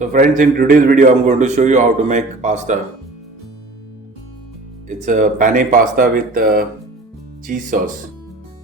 So friends, in today's video I'm going to show you how to make pasta. It's a penne pasta with cheese sauce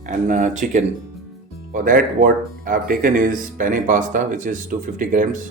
and chicken. For that what I've taken is penne pasta, which is 250 grams,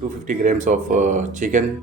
250 grams of chicken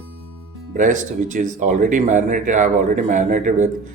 breast, which is already marinated. I've already marinated with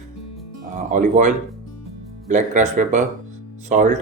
olive oil, black crushed pepper, salt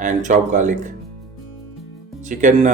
and chopped garlic. Chicken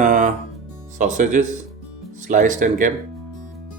sausages sliced and kept,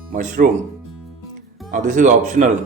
mushroom. Now this is optional.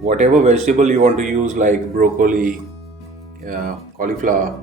Whatever vegetable you want to use, like broccoli, cauliflower,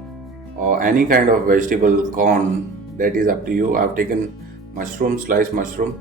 or any kind of vegetable, corn, that is up to you. I've taken mushroom, sliced mushroom,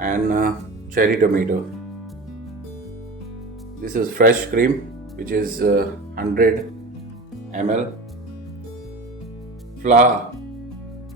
and cherry tomato. This is fresh cream, which is 100 ml. Flour,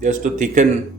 just to thicken,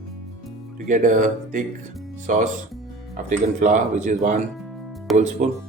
to get a thick sauce. I've taken flour, which is 1 tablespoon.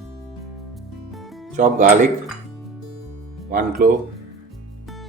Chopped garlic, 1 clove,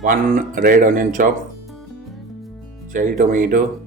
1 red onion chop, cherry tomato,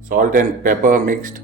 salt and pepper mixed,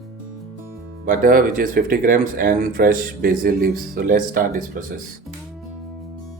butter, which is 50 grams, and fresh basil leaves. So let's start this process.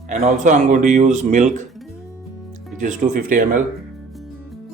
And also I'm going to use milk, which is 250 ml,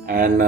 and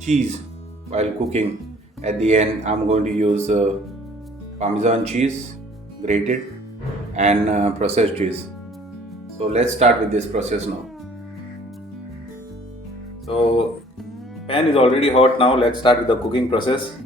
cheese. While cooking, at the end I'm going to use Parmesan cheese, grated, and processed cheese. So let's start with this process now. So pan is already hot now. Let's start with the cooking process.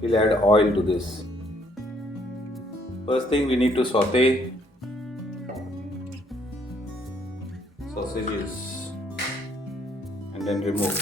We'll add oil to this. First thing, we need to saute sausages and then remove.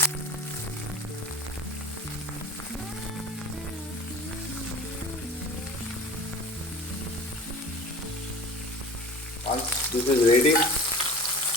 Once this is ready,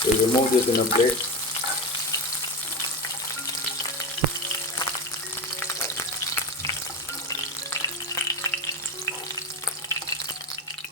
we'll remove this in a plate.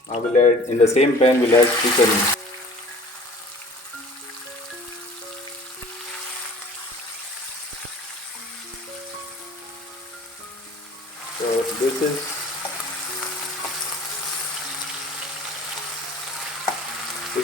Now we'll add, in the same pan we'll add chicken. So this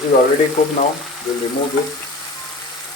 is already cooked now. We'll remove this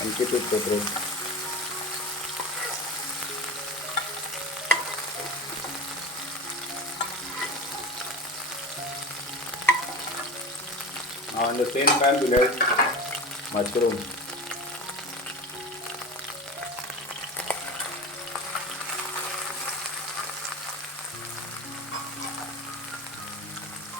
and keep it separate. Now in the same pan we'll add mushroom.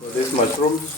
So these mushrooms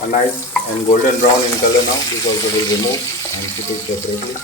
are nice and golden brown in color now. This also will remove and keep it separately.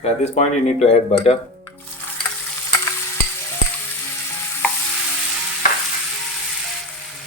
So at this point you need to add butter.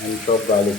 And chopped garlic.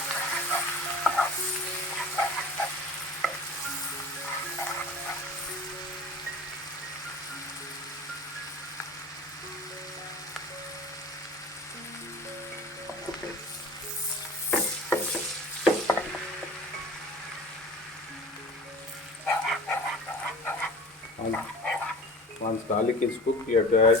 Once garlic is cooked, you have to add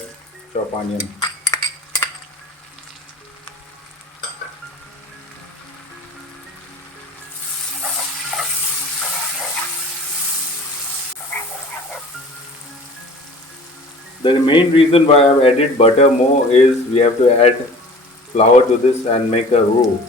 chopped onion. The main reason why I have added butter more is we have to add flour to this and make a roux.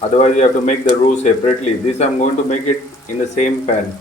Otherwise you have to make the roux separately. This I am going to make it in the same pan.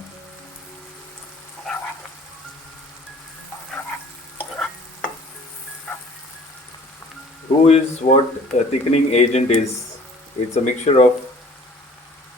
Roux is what a thickening agent is. It's a mixture of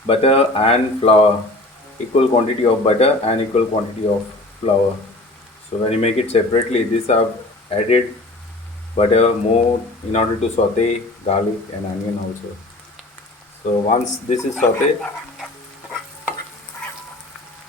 butter and flour, equal quantity of butter and equal quantity of flour. So when you make it separately, this I've added butter more in order to saute garlic and onion also. So once this is sauteed,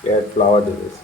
we add flour to this.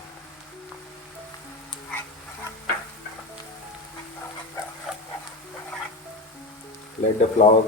Let the flour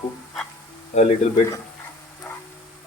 cook a little bit.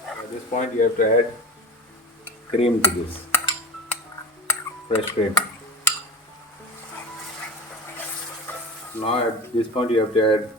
At this point, you have to add cream to this, fresh cream. Now, at this point, you have to add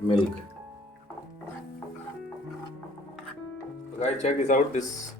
milk. So guys, check this out, this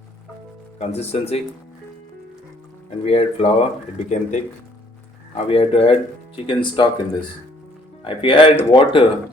consistency. And we add flour, it became thick. Now we have to add chicken stock in this. If you add water,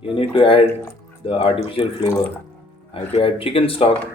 you need to add the artificial flavor. If you add chicken stock,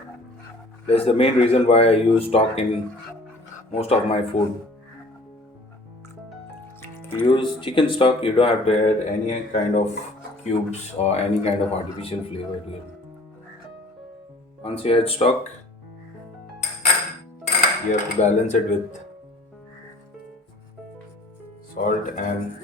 that's the main reason why I use stock in most of my food. If you use chicken stock, you don't have to add any kind of cubes or any kind of artificial flavor to it. Once you add stock, you have to balance it with salt and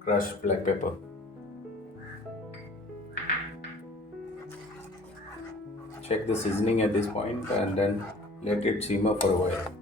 crushed black pepper. Check the seasoning at this point and then let it simmer for a while.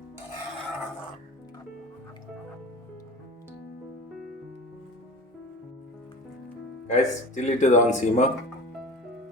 Guys, till it is on simmer,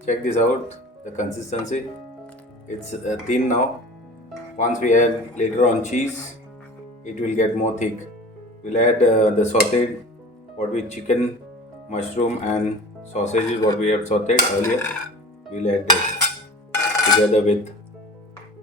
check this out, the consistency. It's thin now. Once we add later on cheese, it will get more thick. We'll add the sauteed, what with chicken, mushroom and sausages what we have sauteed earlier. We'll add this together with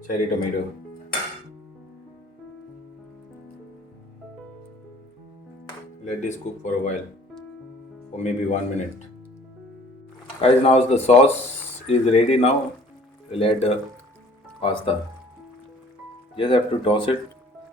cherry tomato. Let this cook for a while, for maybe 1 minute. Guys, now the sauce is ready now. We'll add the pasta. Just have to toss it.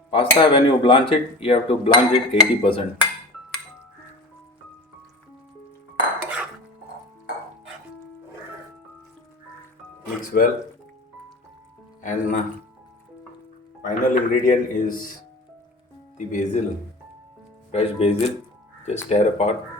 Pasta, when you blanch it, you have to blanch it 80%. Mix well. And final ingredient is the basil, fresh basil. Just tear apart.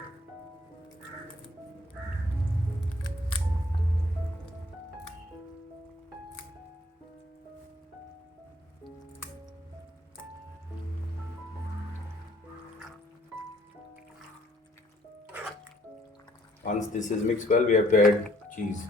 Once this is mixed well, we have to add cheese.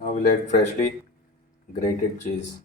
Now we'll add freshly grated cheese.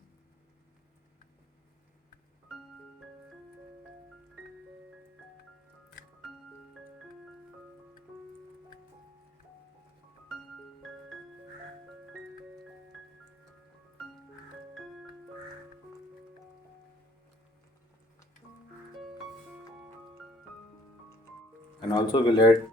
And also we'll add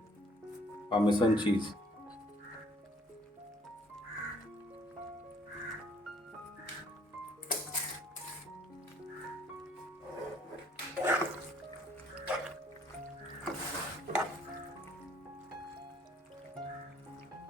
Parmesan cheese.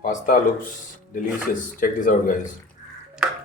Pasta looks delicious. Check this out, guys.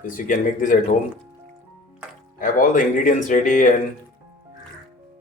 This you can make this at home. Have all the ingredients ready, and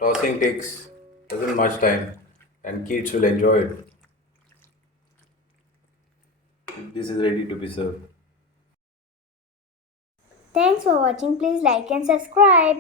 tossing takes doesn't much time, and kids will enjoy it. This is ready to be served. Thanks for watching. Please like and subscribe.